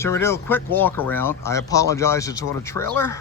So we do a quick walk around. I apologize, it's on a trailer,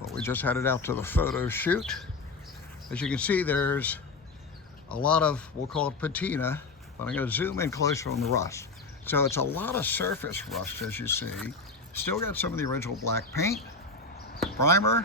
but we just headed out to the photo shoot. As you can see, there's a lot of, we'll call it patina, but I'm going to zoom in closer on the rust. So it's a lot of surface rust, as you see. Still got some of the original black paint, primer.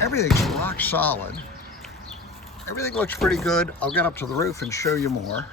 Everything's rock solid. Everything looks pretty good. I'll get up to the roof and show you more,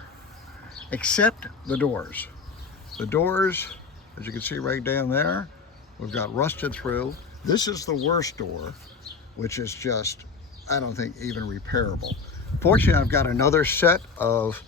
except the doors. The doors, as you can see right down there, we've got rusted through. This is the worst door, which is just, I don't think, even repairable. Fortunately, I've got another set of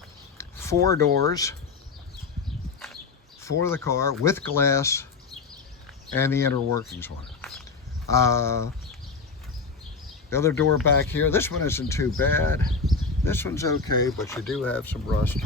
4 doors for the car with glass and the inner workings on it. The other door back here, this one isn't too bad. This one's okay, but you do have some rust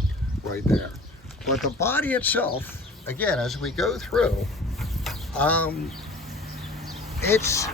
right there. But the body itself, again, as we go through, it's,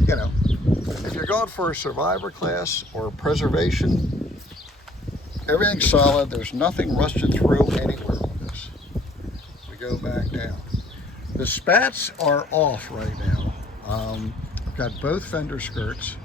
you know, if you're going for a survivor class or preservation, everything's solid. There's nothing rusted through anywhere on this. We go back down. The spats are off right now. I've got both fender skirts,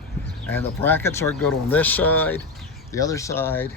and the brackets are good on this side. The other side,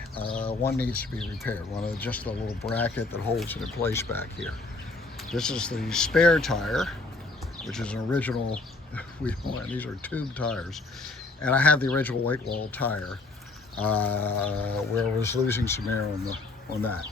one needs to be repaired. One of just a little bracket that holds it in place back here. This is the spare tire, which is an original. These are tube tires, and I have the original white wall tire where I was losing some air on that.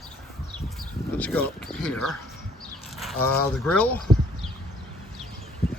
Let's go up here. The grill,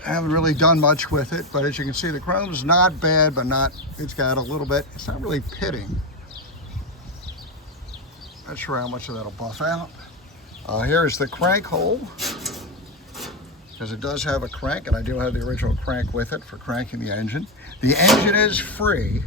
I haven't really done much with it, but as you can see, the chrome's not bad, but not, it's got a little bit, it's not really pitting. Not sure how much of that'll buff out. Here's the crank hole, because it does have a crank, and I do have the original crank with it for cranking the engine. The engine is free.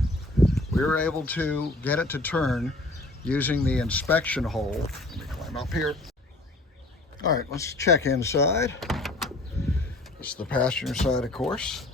We were able to get it to turn using the inspection hole. Let me climb up here. All right, let's check inside. This is the passenger side, of course.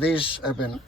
These have been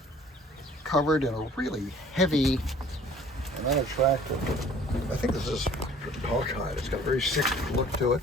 covered in a really heavy and unattractive, I think this is dog hide. It's got a very 60s look to it.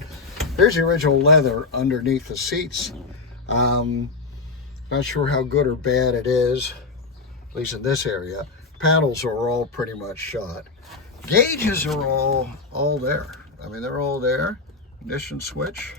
Here's the original leather underneath the seats. Not sure how good or bad it is, at least in this area. Panels are all pretty much shot. Gauges are all there. I mean, they're all there. Ignition switch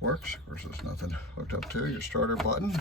works. Of course, there's nothing hooked up to. Your starter button,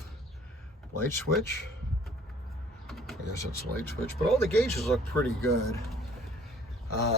light switch. I guess it's light switch, but all the gauges look pretty good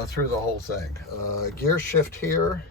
through the whole thing. Gear shift here.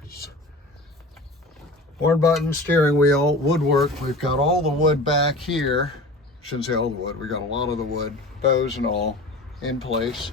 Horn button, steering wheel, woodwork. We've got all the wood back here. Shouldn't say all the wood. We got a lot of the wood, bows and all, in place.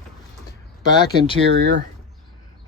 Back interior,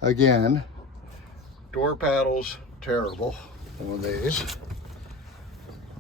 again. Door paddles, terrible on these.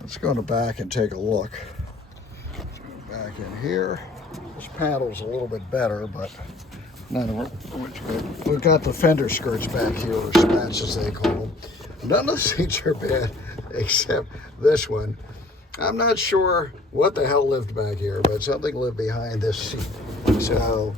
Let's go in the back and take a look. Back in here. This paddle's a little bit better, but none of which way. We've got the fender skirts back here, or spats as they call them. None of the seats are bad except this one. I'm not sure what the hell lived back here, but something lived behind this seat. So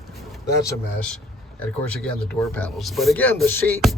that's a mess. And of course, again, the door panels. But again, the seat,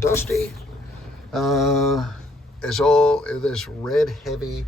dusty, is all this red, heavy,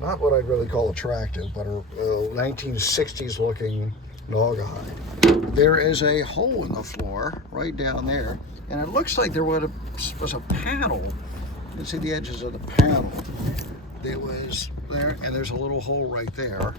not what I'd really call attractive, but a 1960s looking Naugahyde. There is a hole in the floor right down there, and it looks like there was a panel. You can see the edges of the panel. It was there, and there's a little hole right there.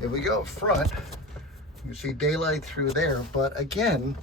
If we go up front, you can see daylight through there, but again,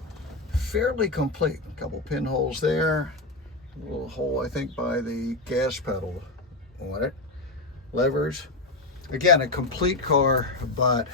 fairly complete. A couple pinholes there, a little hole, I think, by the gas pedal on it. Levers. Again, a complete car, but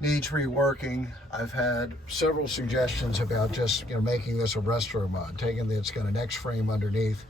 needs reworking. I've had several suggestions about just, making this a resto mod, taking the, it's got an X frame underneath,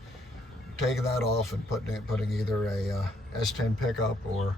taking that off and putting either a S10 pickup or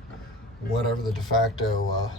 whatever the de facto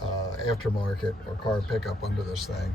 aftermarket or car pickup under this thing.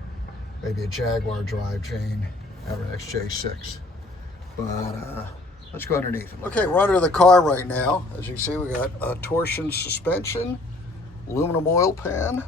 Maybe a Jaguar drivetrain, have an XJ6. But let's go underneath. Okay, we're under the car right now. As you can see, we got a torsion suspension, aluminum oil pan,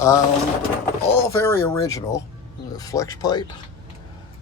all very original. The flex pipe,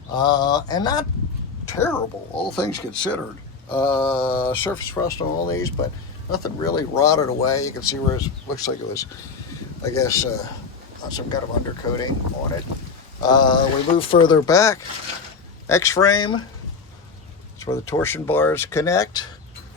and not terrible, all things considered. Surface rust on all these, but nothing really rotted away. You can see where it looks like it was, I guess, some kind of undercoating on it. We move further back. X-frame. That's where the torsion bars connect.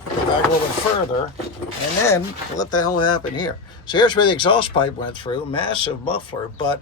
Go back a little bit further, and then what the hell happened here? So here's where the exhaust pipe went through. Massive muffler, but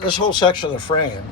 this whole section of the frame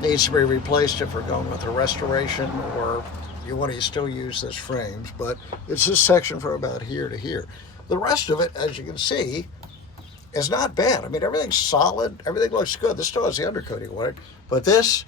needs to be replaced if we're going with a restoration, or you want to still use this frames, but it's this section from about here to here. The rest of it, as you can see, is not bad. I mean, everything's solid. Everything looks good. This still has the undercoating on it, but this,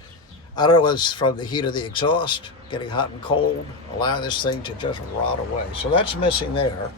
I don't know, it's from the heat of the exhaust, getting hot and cold, allowing this thing to just rot away. So that's missing there.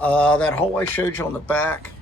That hole I showed you on the back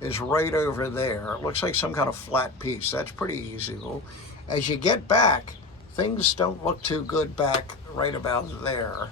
is right over there. It looks like some kind of flat piece. That's pretty easy. Well, as you get back, things don't look too good back right about there,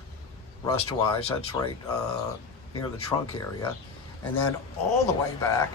rust-wise. That's right near the trunk area. And then all the way back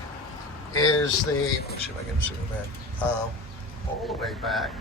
is the, let me see if I can zoom in. All the way back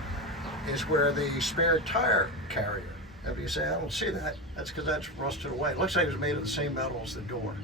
is where the spare tire carrier. If you say, I don't see that, that's because that's rusted away. It looks like it was made of the same metal as the door.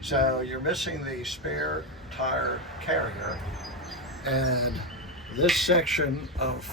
So you're missing the spare tire carrier, and this section of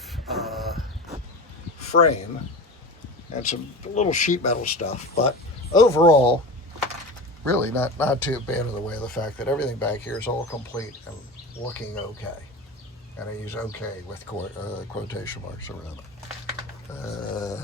frame and some little sheet metal stuff, but overall really not too bad in the way of the fact that everything back here is all complete and looking okay. And I use okay with quotation marks around it.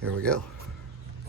Here we go.